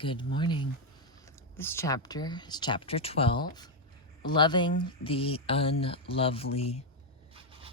Good morning. This chapter is chapter 12, Loving the Unlovely.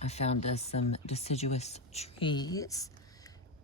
I found us some deciduous trees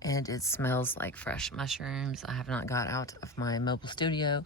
and it smells like fresh mushrooms. I have not got out of my mobile studio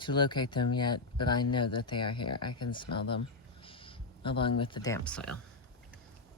to locate them yet, but I know that they are here. I can smell them along with the damp soil,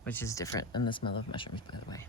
which is different than the smell of mushrooms, by the way.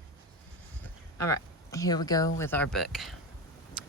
All right, here we go with our book.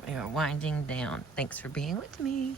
We are winding down. Thanks for being with me.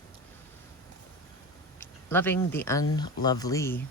Loving the Unlovely.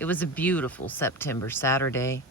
It was a beautiful September Saturday.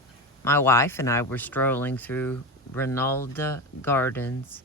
My wife and I were strolling through Rinalda Gardens,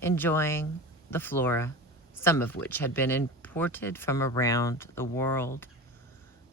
enjoying the flora, some of which had been imported from around the world.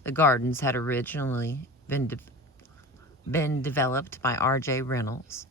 The gardens had originally been developed by R.J. Reynolds,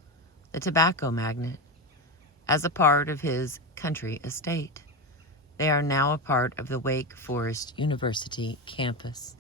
the tobacco magnate, as a part of his country estate. They are now a part of the Wake Forest University campus.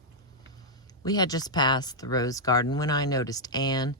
We had just passed the rose garden when I noticed Anne,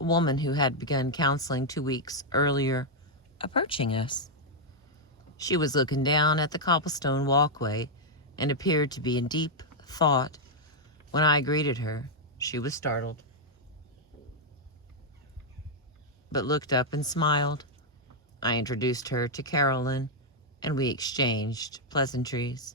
a woman who had begun counseling 2 weeks earlier, approaching us. She was looking down at the cobblestone walkway and appeared to be in deep thought. When I greeted her, she was startled, but looked up and smiled. I introduced her to Carolyn, and we exchanged pleasantries.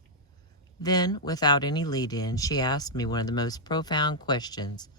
Then, without any lead-in, she asked me one of the most profound questions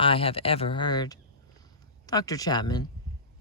I have ever heard. Dr. Chapman,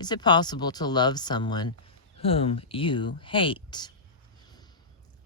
is it possible to love someone whom you hate?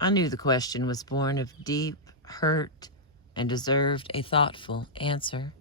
I knew the question was born of deep hurt and deserved a thoughtful answer.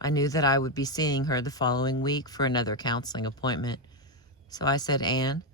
I knew that I would be seeing her the following week for another counseling appointment. So I said, Anne,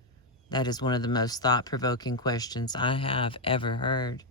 that is one of the most thought-provoking questions I have ever heard.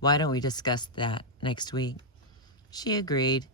Why don't we discuss that next week? She agreed,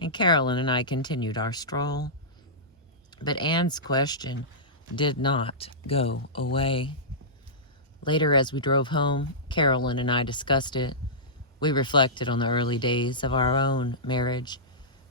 and Carolyn and I continued our stroll. But Anne's question did not go away. Later, as we drove home, Carolyn and I discussed it. We reflected on the early days of our own marriage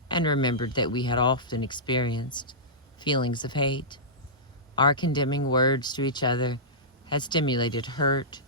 and remembered that we had often experienced feelings of hate. Our condemning words to each other had stimulated hurt,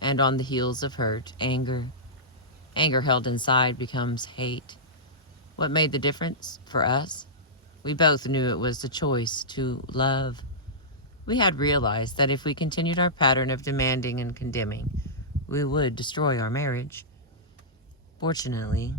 and on the heels of hurt, anger. Anger held inside becomes hate. What made the difference for us? We both knew it was the choice to love. We had realized that if we continued our pattern of demanding and condemning, we would destroy our marriage. Fortunately,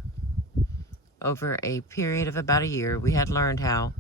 over a period of about a year, we had learned how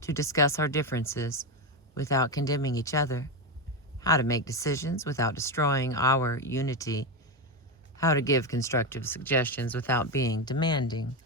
to discuss our differences without condemning each other, how to make decisions without destroying our unity, how to give constructive suggestions without being demanding,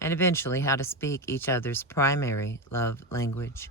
and eventually how to speak each other's primary love language.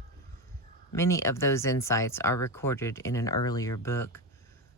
Many of those insights are recorded in an earlier book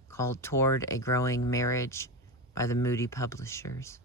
called Toward a Growing Marriage by the Moody Publishers.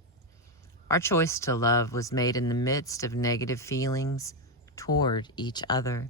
Our choice to love was made in the midst of negative feelings toward each other.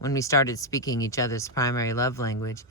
When we started speaking each other's primary love language,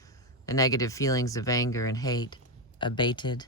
the negative feelings of anger and hate abated.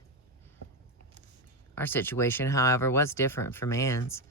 Our situation, however, was different from Anne's.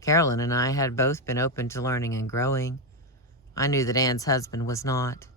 Carolyn and I had both been open to learning and growing. I knew that Anne's husband was not.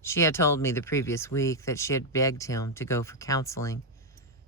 She had told me the previous week that she had begged him to go for counseling.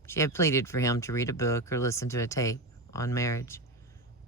She had pleaded for him to read a book or listen to a tape on marriage,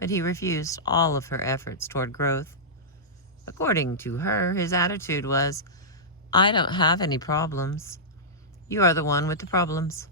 but he refused all of her efforts toward growth. According to her, his attitude was, I don't have any problems. You are the one with the problems.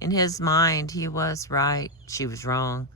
In his mind, he was right, she was wrong.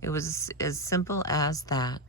It was as simple as that.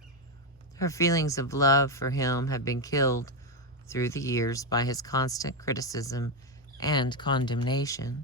Her feelings of love for him had been killed through the years by his constant criticism and condemnation.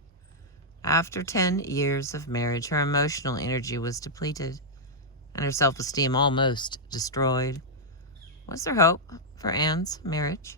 After 10 years of marriage, her emotional energy was depleted and her self-esteem almost destroyed. Was there hope for Anne's marriage?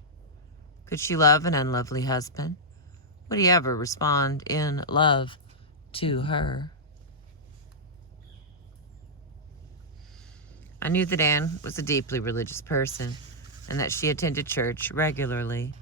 Could she love an unlovely husband? Would he ever respond in love to her? I knew that Anne was a deeply religious person and that she attended church regularly.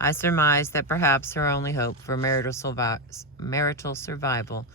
I surmised that perhaps her only hope for marital survival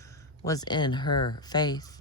was in her faith.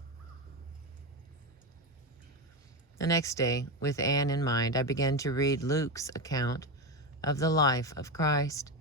The next day, with Anne in mind, I began to read Luke's account of the life of Christ.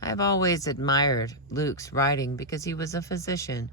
I have always admired Luke's writing because he was a physician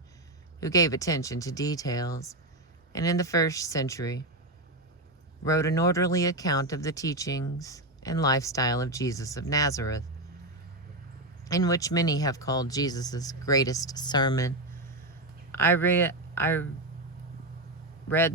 who gave attention to details, and in the first century wrote an orderly account of the teachings and lifestyle of Jesus of Nazareth, in which many have called Jesus' greatest sermon. I read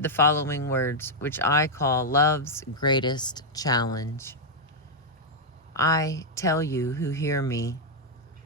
the following words, which I call love's greatest challenge. I tell you who hear me,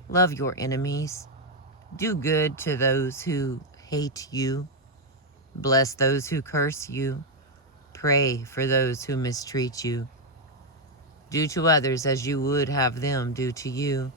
love your enemies, do good to those who hate you, bless those who curse you, pray for those who mistreat you. Do to others as you would have them do to you.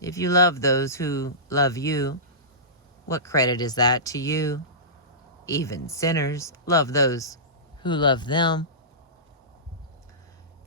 If you love those who love you, what credit is that to you? Even sinners love those who love them.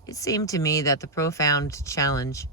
It seemed to me that the profound challenge,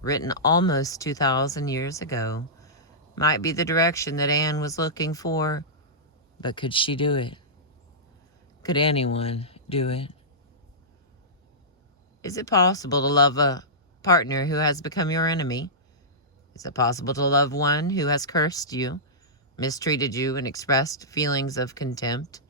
written almost 2,000 years ago, might be the direction that Anne was looking for. But could she do it? Could anyone do it? Is it possible to love a partner who has become your enemy? Is it possible to love one who has cursed you, mistreated you, and expressed feelings of contempt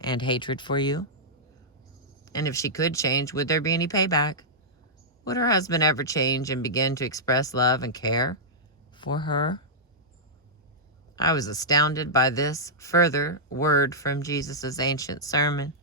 and hatred for you? And if she could change, would there be any payback? Would her husband ever change and begin to express love and care for her? I was astounded by this further word from Jesus' ancient sermon.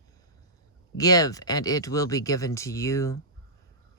Give, and it will be given to you.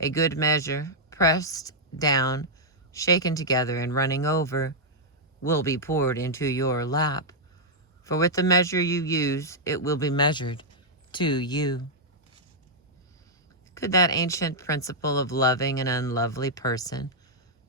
A good measure, pressed down, shaken together, and running over, will be poured into your lap. For with the measure you use, it will be measured to you. Could that ancient principle of loving an unlovely person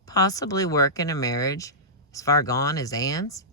possibly work in a marriage as far gone as Anne's?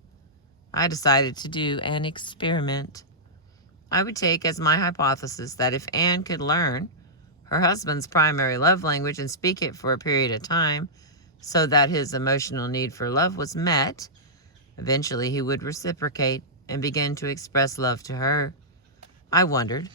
I decided to do an experiment. I would take as my hypothesis that if Anne could learn her husband's primary love language and speak it for a period of time so that his emotional need for love was met, eventually he would reciprocate and begin to express love to her. I wondered,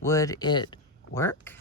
would it work?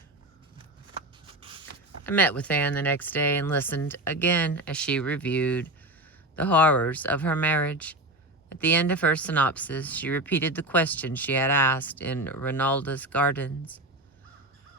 I met with Anne the next day and listened again as she reviewed the horrors of her marriage. At the end of her synopsis, she repeated the question she had asked in Ronalda's Gardens.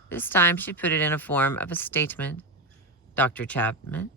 This time she put it in a form of a statement. Dr. Chapman,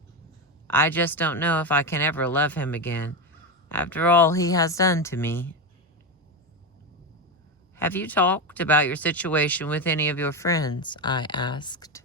I just don't know if I can ever love him again after all he has done to me. Have you talked about your situation with any of your friends? I asked.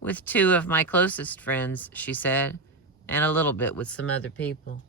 With 2 of my closest friends, she said, and a little bit with some other people.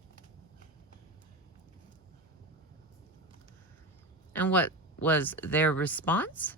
And what was their response?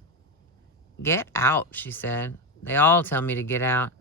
Get out, she said. They all tell me to get out,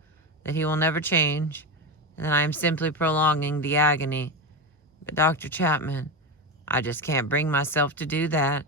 that he will never change, and that I am simply prolonging the agony. But Dr. Chapman, I just can't bring myself to do that.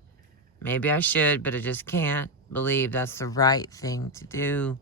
Maybe I should, but I just can't believe that's the right thing to do.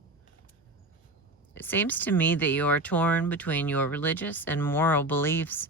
It seems to me that you are torn between your religious and moral beliefs,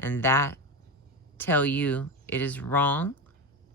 and that tell you it is wrong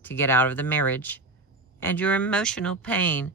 to get out of the marriage, and your emotional pain,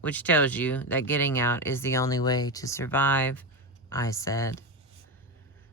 which tells you that getting out is the only way to survive, I said.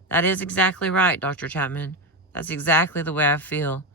That is exactly right, Dr. Chapman. That's exactly the way I feel.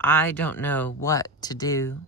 I don't know what to do.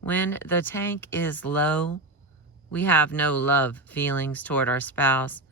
When the tank is low, we have no love feelings toward our spouse,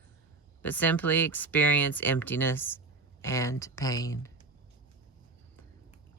but simply experience emptiness and pain.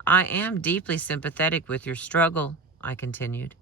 I am deeply sympathetic with your struggle, I continued.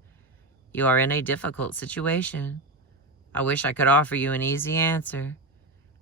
You are in a difficult situation. I wish I could offer you an easy answer.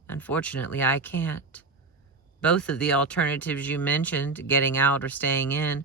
Unfortunately, I can't. Both of the alternatives you mentioned, getting out or staying in,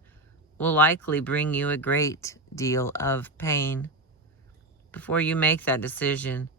will likely bring you a great deal of pain. Before you make that decision,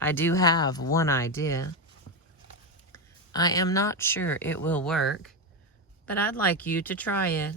I do have one idea. I am not sure it will work, but I'd like you to try it.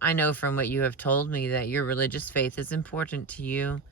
I know from what you have told me that your religious faith is important to you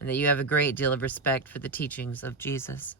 and that you have a great deal of respect for the teachings of Jesus.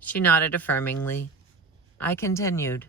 She nodded affirmingly. I continued.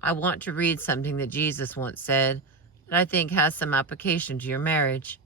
I want to read something that Jesus once said that I think has some application to your marriage.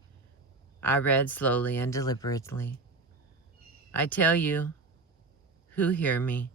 I read slowly and deliberately. I tell you who hear me,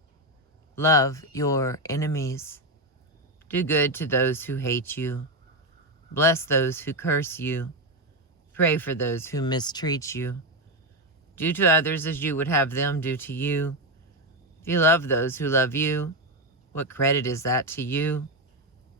love your enemies. Do good to those who hate you. Bless those who curse you. Pray for those who mistreat you. Do to others as you would have them do to you. If you love those who love you, what credit is that to you?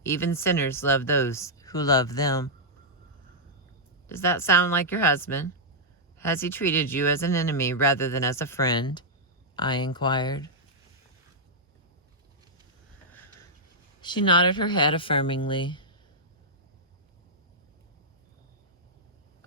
Even sinners love those who love them. Does that sound like your husband? Has he treated you as an enemy rather than as a friend? I inquired. She nodded her head affirmingly.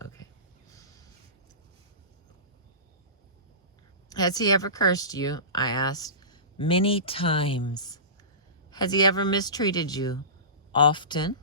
Okay. Has he ever cursed you? I asked. Many times. Has he ever mistreated you? Often.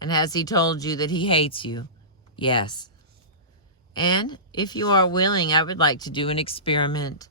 And has he told you that he hates you? Yes. And if you are willing, I would like to do an experiment.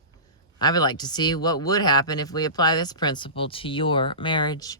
I would like to see what would happen if we apply this principle to your marriage.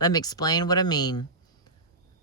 Let me explain what I mean.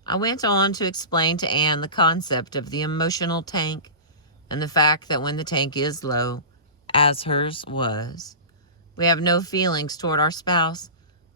I went on to explain to Anne the concept of the emotional tank and the fact that when the tank is low, as hers was, we have no feelings toward our spouse,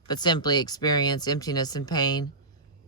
but simply experience emptiness and pain.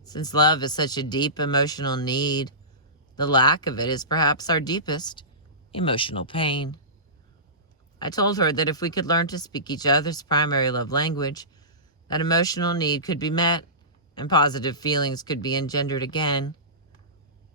Since love is such a deep emotional need, the lack of it is perhaps our deepest emotional pain. I told her that if we could learn to speak each other's primary love language, that emotional need could be met and positive feelings could be engendered again.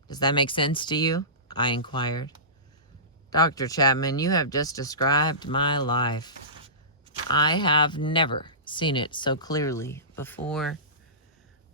Does that make sense to you? I inquired. Dr. Chapman, you have just described my life. I have never seen it so clearly before.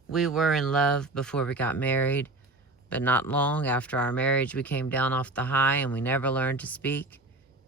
We were in love before we got married, but not long after our marriage we came down off the high and we never learned to speak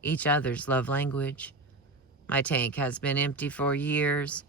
each other's love language. My tank has been empty for years,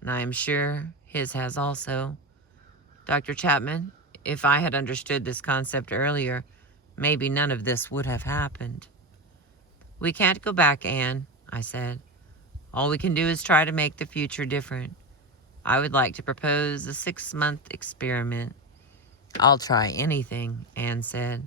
and I am sure his has also. Dr. Chapman, if I had understood this concept earlier, maybe none of this would have happened. We can't go back, Anne, I said. All we can do is try to make the future different. I would like to propose a 6-month experiment. I'll try anything, Anne said.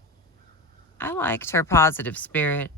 I liked her positive spirit,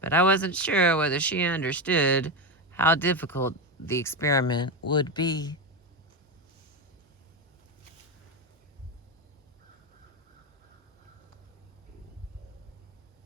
but I wasn't sure whether she understood how difficult the experiment would be.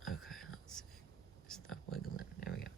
Okay, let's see. Stop wiggling. There we go.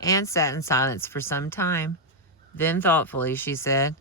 Anne sat in silence for some time. Then thoughtfully she said,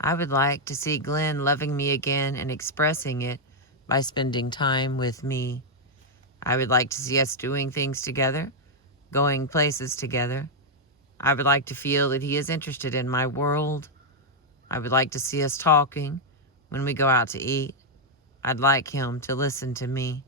I would like to see Glenn loving me again and expressing it by spending time with me. I would like to see us doing things together, going places together. I would like to feel that he is interested in my world. I would like to see us talking when we go out to eat. I'd like him to listen to me.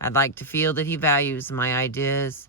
I'd like to feel that he values my ideas.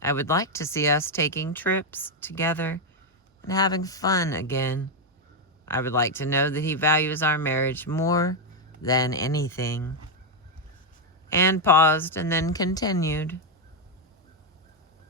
I would like to see us taking trips together and having fun again. I would like to know that he values our marriage more than anything. Anne paused and then continued.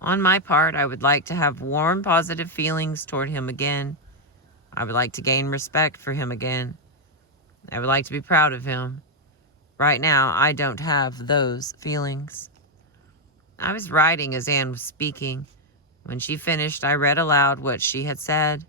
On my part, I would like to have warm, positive feelings toward him again. I would like to gain respect for him again. I would like to be proud of him. Right now, I don't have those feelings. I was writing as Anne was speaking. When she finished, I read aloud what she had said.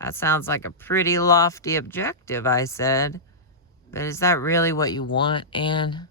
That sounds like a pretty lofty objective, I said. But is that really what you want, Anne?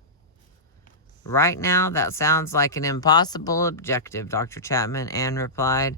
Right now, that sounds like an impossible objective, Dr. Chapman, Anne replied.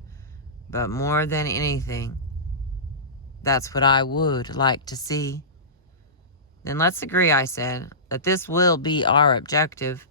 But more than anything, that's what I would like to see. Then let's agree, I said, that this will be our objective.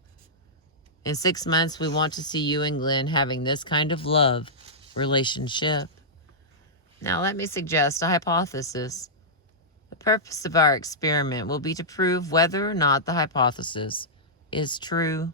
In 6 months, we want to see you and Glenn having this kind of love relationship. Now, let me suggest a hypothesis. The purpose of our experiment will be to prove whether or not the hypothesis is true.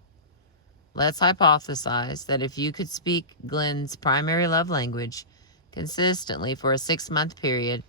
Let's hypothesize that if you could speak Glenn's primary love language consistently for a 6-month period,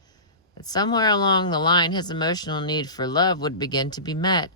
that somewhere along the line his emotional need for love would begin to be met.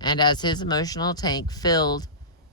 And as his emotional tank filled,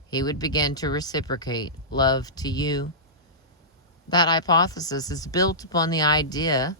he would begin to reciprocate love to you. That hypothesis is built upon the idea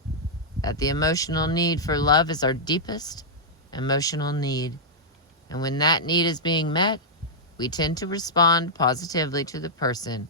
that the emotional need for love is our deepest emotional need. And when that need is being met, we tend to respond positively to the person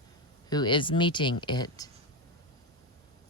who is meeting it.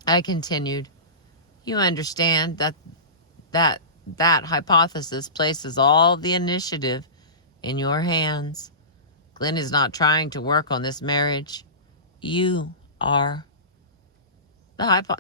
I continued, you understand that hypothesis places all the initiative in your hands. Glenn is not trying to work on this marriage. You are.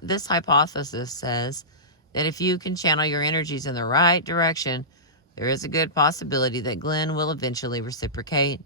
This hypothesis says that if you can channel your energies in the right direction, there is a good possibility that Glenn will eventually reciprocate.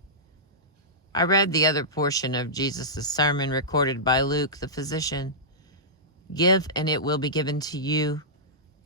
I read the other portion of Jesus' sermon recorded by Luke, the physician. Give, and it will be given to you,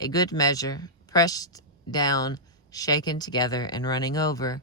a good measure, pressed down, shaken together, and running over,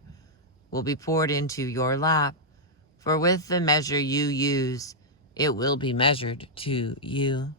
will be poured into your lap. For with the measure you use, it will be measured to you.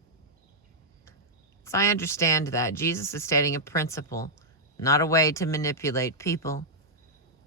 So I understand that Jesus is stating a principle, not a way to manipulate people.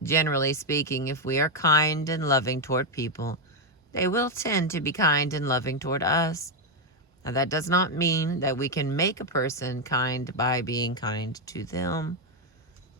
Generally speaking, if we are kind and loving toward people, they will tend to be kind and loving toward us. Now, that does not mean that we can make a person kind by being kind to them.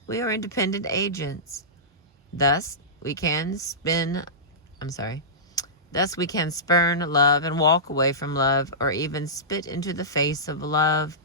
We are independent agents. Thus, we can spurn love and walk away from love, or even spit into the face of love.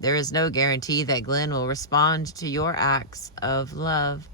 There is no guarantee that Glenn will respond to your acts of love.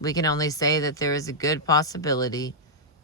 We can only say that there is a good possibility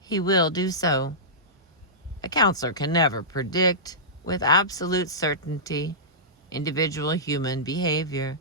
he will do so. A counselor can never predict with absolute certainty individual human behavior.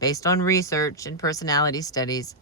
Based on research and personality studies,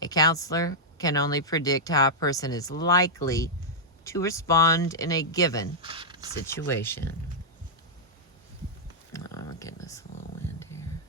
a counselor can only predict how a person is likely to respond in a given situation. Oh, we're getting us a little wind here.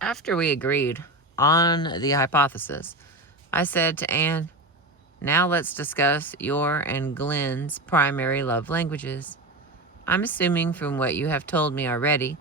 After we agreed on the hypothesis, I said to Anne, now let's discuss your and Glenn's primary love languages. I'm assuming from what you have told me already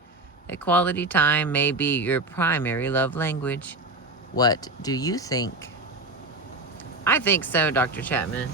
that quality time may be your primary love language. What do you think? I think so, Dr. Chapman.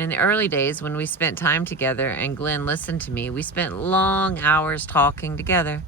In the early days when we spent time together and Glenn listened to me, we spent long hours talking together,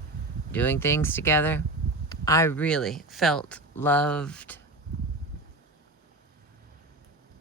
doing things together. I really felt loved.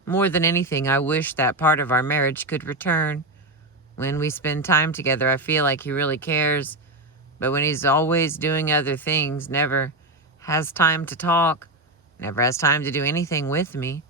More than anything, I wish that part of our marriage could return. When we spend time together, I feel like he really cares. But when he's always doing other things, never has time to talk, never has time to do anything with me,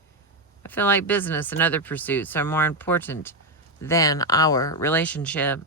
I feel like business and other pursuits are more important than our relationship.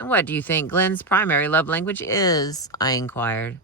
And what do you think Glenn's primary love language is? I inquired.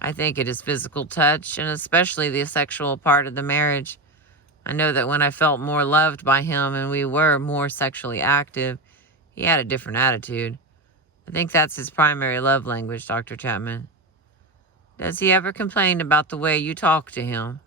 I think it is physical touch, and especially the sexual part of the marriage. I know that when I felt more loved by him and we were more sexually active, he had a different attitude. I think that's his primary love language, Dr. Chapman. Does he ever complain about the way you talk to him?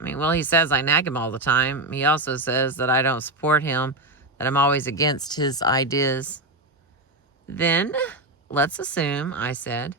Well, he says I nag him all the time. He also says that I don't support him, that I'm always against his ideas. Then, let's assume, I said,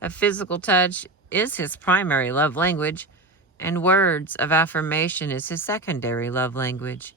that physical touch is his primary love language, and words of affirmation is his secondary love language.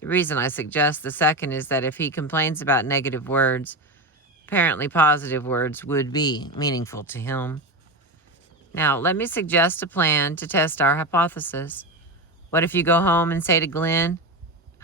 The reason I suggest the second is that if he complains about negative words, apparently positive words would be meaningful to him. Now, let me suggest a plan to test our hypothesis. What if you go home and say to Glenn,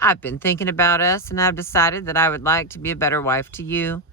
I've been thinking about us and I've decided that I would like to be a better wife to you.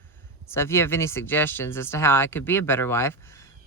So if you have any suggestions as to how I could be a better wife,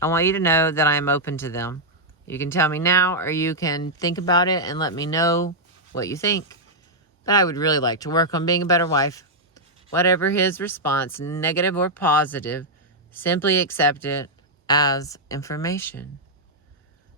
I want you to know that I am open to them. You can tell me now, or you can think about it and let me know what you think. But I would really like to work on being a better wife. Whatever his response, negative or positive, simply accept it as information.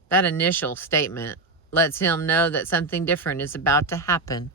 That initial statement lets him know that something different is about to happen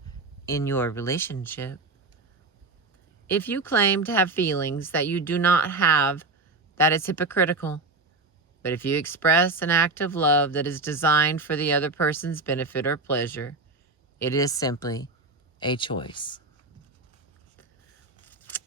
in your relationship. If you claim to have feelings that you do not have, that is hypocritical. But if you express an act of love that is designed for the other person's benefit or pleasure, It is simply a choice.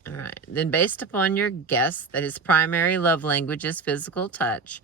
All right. Then based upon your guess that his primary love language is physical touch,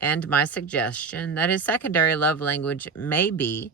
and my suggestion that his secondary love language may be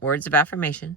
words of affirmation,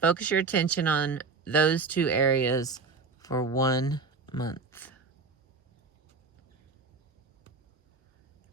focus your attention on those two areas for 1 month.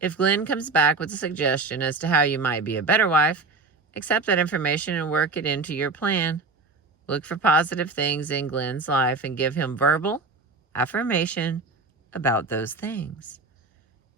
If Glenn comes back with a suggestion as to how you might be a better wife, accept that information and work it into your plan. Look for positive things in Glenn's life and give him verbal affirmation about those things.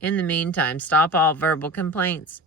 In the meantime, stop all verbal complaints.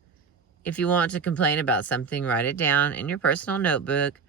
If you want to complain about something, write it down in your personal notebook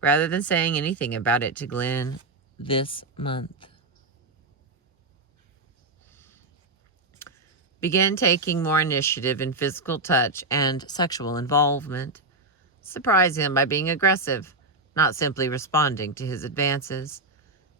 rather than saying anything about it to Glenn this month. Begin taking more initiative in physical touch and sexual involvement. Surprise him by being aggressive, not simply responding to his advances.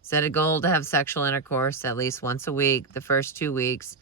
Set a goal to have sexual intercourse at least once a week the first 2 weeks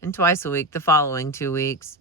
and twice a week the following 2 weeks.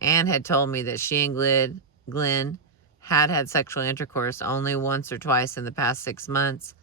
Anne had told me that she and Glenn had sexual intercourse only once or twice in the past 6 months.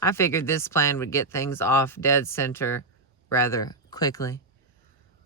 I figured this plan would get things off dead center rather quickly.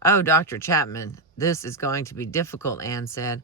"Oh, Dr. Chapman, this is going to be difficult," Anne said.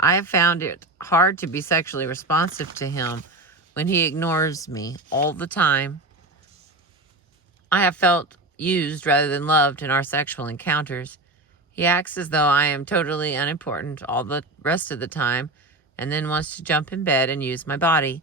"I have found it hard to be sexually responsive to him when he ignores me all the time. I have felt used rather than loved in our sexual encounters. He acts as though I am totally unimportant all the rest of the time and then wants to jump in bed and use my body.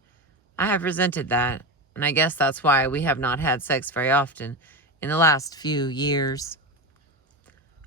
I have resented that, and I guess that's why we have not had sex very often in the last few years."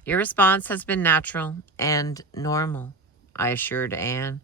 "Your response has been natural and normal," I assured Anne.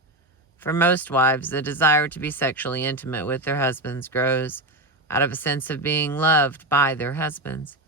"For most wives, the desire to be sexually intimate with their husbands grows out of a sense of being loved by their husbands.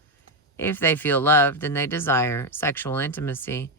If they feel loved, then they desire sexual intimacy.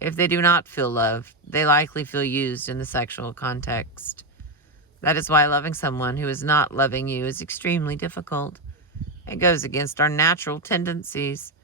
If they do not feel loved, they likely feel used in the sexual context. That is why loving someone who is not loving you is extremely difficult. It goes against our natural tendencies.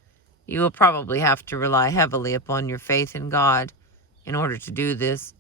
You will probably have to rely heavily upon your faith in God in order to do this.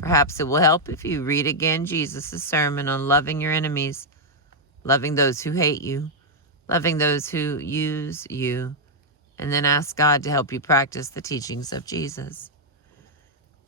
Perhaps it will help if you read again Jesus' sermon on loving your enemies, loving those who hate you, loving those who use you, and then ask God to help you practice the teachings of Jesus."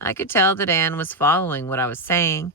I could tell that Anne was following what I was saying.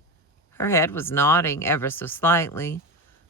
Her head was nodding ever so slightly.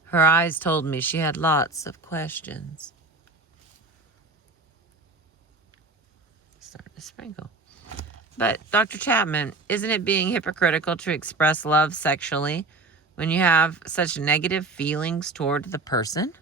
Her eyes told me she had lots of questions. Starting to sprinkle. "But, Dr. Chapman, isn't it being hypocritical to express love sexually when you have such negative feelings toward the person?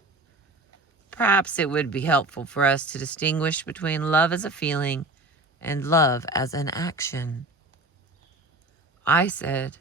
Perhaps it would be helpful for us to distinguish between love as a feeling and love as an action." I said,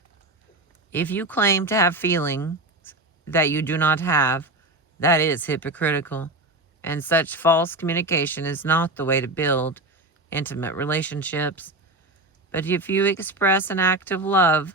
"If you claim to have feelings that you do not have, that is hypocritical, and such false communication is not the way to build intimate relationships. But if you express an act of love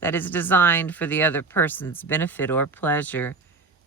that is designed for the other person's benefit or pleasure,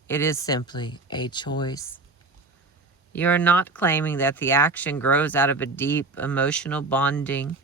it is simply a choice. You are not claiming that the action grows out of a deep emotional bonding.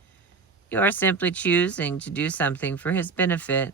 You are simply choosing to do something for his benefit.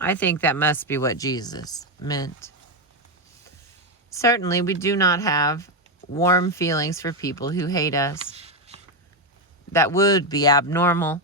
I think that must be what Jesus meant. Certainly, we do not have warm feelings for people who hate us. That would be abnormal,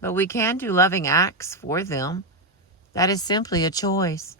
but we can do loving acts for them. That is simply a choice.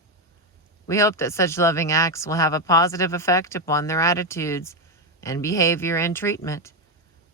We hope that such loving acts will have a positive effect upon their attitudes and behavior and treatment,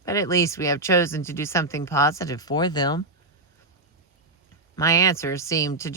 but at least we have chosen to do something positive for them." My answer seemed to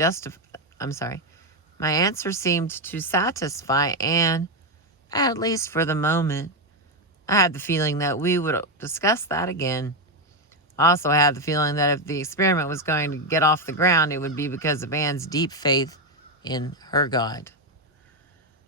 satisfy Anne, at least for the moment. I had the feeling that we would discuss that again. I also had the feeling that if the experiment was going to get off the ground, it would be because of Anne's deep faith in her God.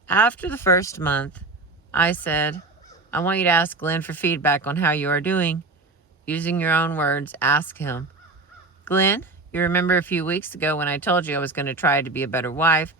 After the first month, I said, "I want you to ask Glenn for feedback on how you are doing. Using your own words, ask him, 'Glenn, you remember a few weeks ago when I told you I was going to try to be a better wife?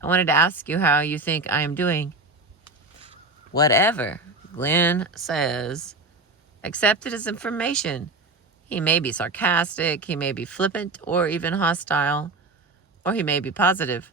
I wanted to ask you how you think I am doing.' Whatever Glenn says, accept it as information. He may be sarcastic, he may be flippant, or even hostile, or he may be positive.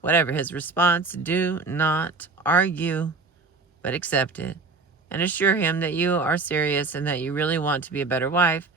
Whatever his response, do not argue, but accept it, and assure him that you are serious and that you really want to be a better wife.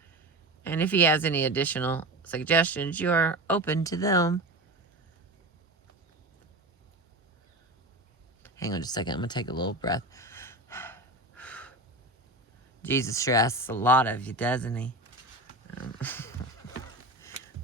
And if he has any additional suggestions, you are open to them. Hang on just a second. I'm going to take a little breath. Jesus sure asks a lot of you, doesn't he?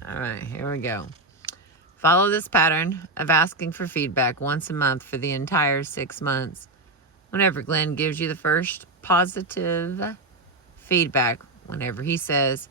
All right, here we go. Follow this pattern of asking for feedback once a month for the entire 6 months. Whenever Glenn gives you the first positive feedback, whenever he says,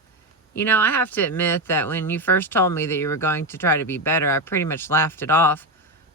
you know, I have to admit that when you first told me that you were going to try to be better, I pretty much laughed it off.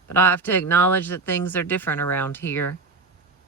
But I have to acknowledge that things are different around here.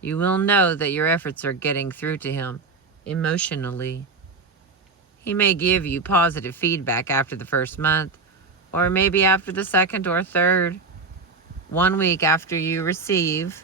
You will know that your efforts are getting through to him emotionally. He may give you positive feedback after the first month, or maybe after the second or third. 1 week after you receive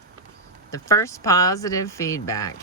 the first positive feedback,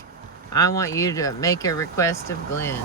I want you to make a request of Glenn.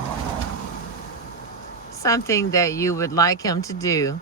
Something that you would like him to do.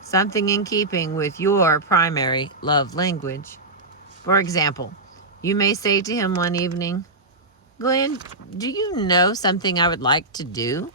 Something in keeping with your primary love language. For example, you may say to him one evening, Glenn, do you know something I would like to do?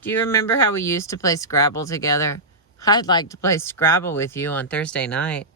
Do you remember how we used to play Scrabble together? I'd like to play Scrabble with you on Thursday night.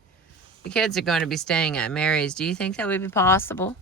The kids are going to be staying at Mary's. Do you think that would be possible?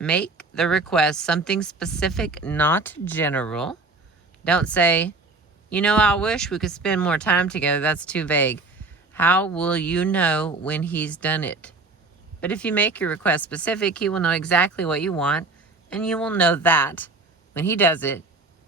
Make the request something specific, not general. Don't say, you know, I wish we could spend more time together. That's too vague. How will you know when he's done it? But if you make your request specific, he will know exactly what you want, and you will know that when he does it,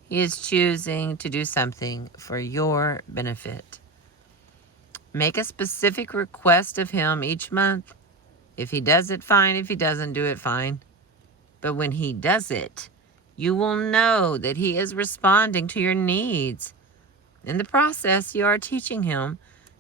he is choosing to do something for your benefit. Make a specific request of him each month. If he does it, fine. If he doesn't do it, fine. But when he does it, you will know that he is responding to your needs. In the process, you are teaching him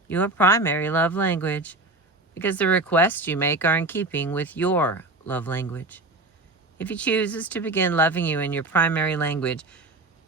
your primary love language, because the requests you make are in keeping with your love language. If he chooses to begin loving you in your primary language,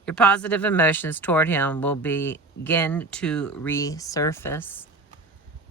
your positive emotions toward him will begin to resurface.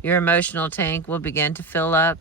Your emotional tank will begin to fill up,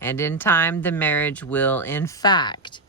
and in time, the marriage will, in fact,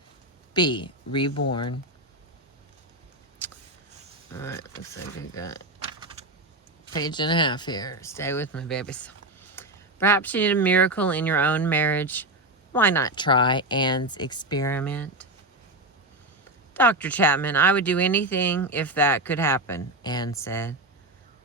be reborn. All right, looks like we got page and a half here. Stay with me, babies. Perhaps you need a miracle in your own marriage. Why not try Anne's experiment? Dr. Chapman, I would do anything if that could happen, Anne said.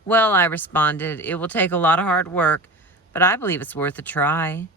Well, I responded, it will take a lot of hard work, but I believe it's worth a try.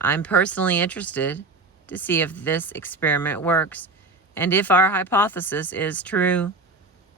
I'm personally interested to see if this experiment works, and if our hypothesis is true.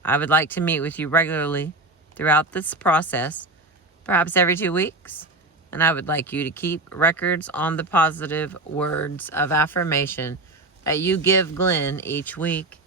I would like to meet with you regularly throughout this process, perhaps every 2 weeks, and I would like you to keep records on the positive words of affirmation that you give Glenn each week.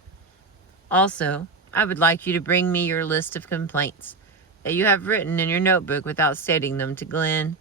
Also, I would like you to bring me your list of complaints that you have written in your notebook without stating them to Glenn.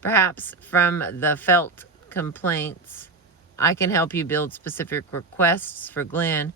Perhaps from the felt complaints, I can help you build specific requests for Glenn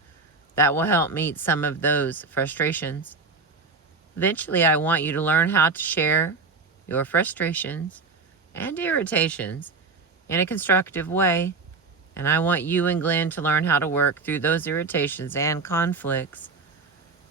that will help meet some of those frustrations. Eventually, I want you to learn how to share your frustrations and irritations in a constructive way, and I want you and Glenn to learn how to work through those irritations and conflicts.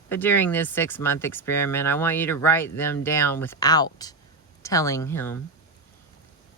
But during this 6-month experiment, I want you to write them down without telling him.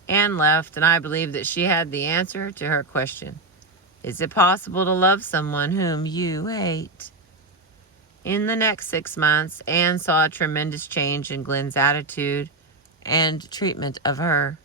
Anne left, and I believe that she had the answer to her question. Is it possible to love someone whom you hate? In the next 6 months, Anne saw a tremendous change in Glenn's attitude and treatment of her.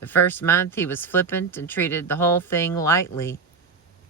The first month, he was flippant and treated the whole thing lightly.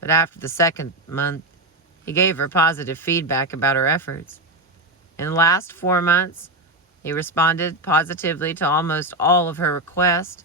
But after the second month, he gave her positive feedback about her efforts. In the last 4 months, he responded positively to almost all of her requests,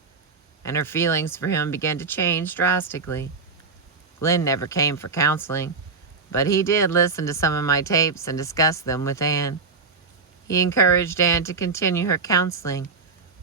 and her feelings for him began to change drastically. Glenn never came for counseling, but he did listen to some of my tapes and discuss them with Anne. He encouraged Anne to continue her counseling,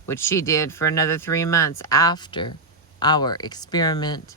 which she did for another 3 months after our experiment.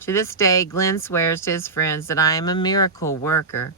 To this day, Glenn swears to his friends that I am a miracle worker.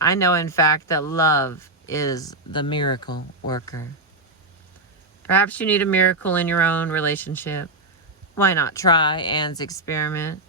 I know, in fact, that love is the miracle worker. Perhaps you need a miracle in your own relationship. Why not try Anne's experiment?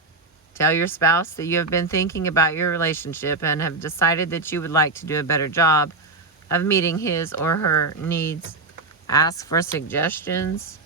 Tell your spouse that you have been thinking about your relationship and have decided that you would like to do a better job of meeting his or her needs. Ask for suggestions.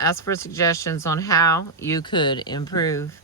Ask for suggestions on how you could improve.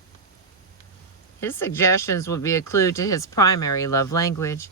His suggestions will be a clue to his primary love language.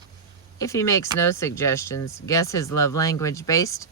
If he makes no suggestions, guess his love language based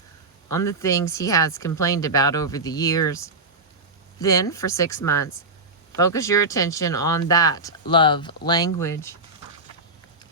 on the things he has complained about over the years. Then, for 6 months, focus your attention on that love language.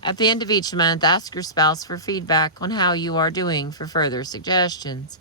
At the end of each month, ask your spouse for feedback on how you are doing for further suggestions.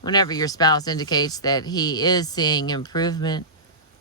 Whenever your spouse indicates that he is seeing improvement,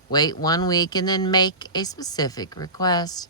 wait 1 week and then make a specific request.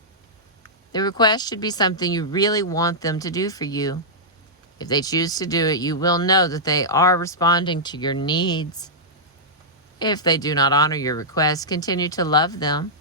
The request should be something you really want them to do for you. If they choose to do it, you will know that they are responding to your needs. If they do not honor your request, continue to love them.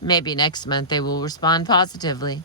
Maybe next month they will respond positively.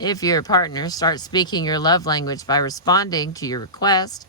If your partner starts speaking your love language by responding to your request,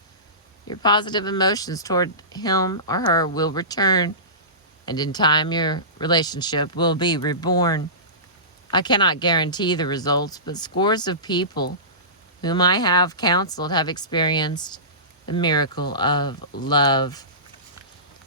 your positive emotions toward him or her will return, and in time your relationship will be reborn. I cannot guarantee the results, but scores of people whom I have counseled have experienced the miracle of love.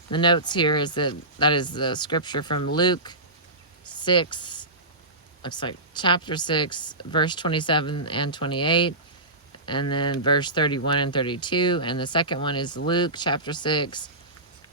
The notes here is that is the scripture from Luke 6, looks like chapter 6, verse 27 and 28. And then verse 31 and 32. And the second one is Luke chapter 6,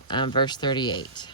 verse 38.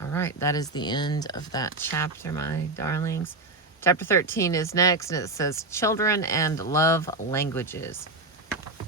All right, that is the end of that chapter, my darlings. Chapter 13 is next, and it says Children and Love Languages.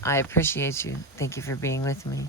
I appreciate you. Thank you for being with me.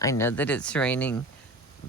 I know that it's raining,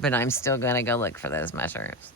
but I'm still going to go look for those mushrooms.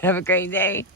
Have a great day.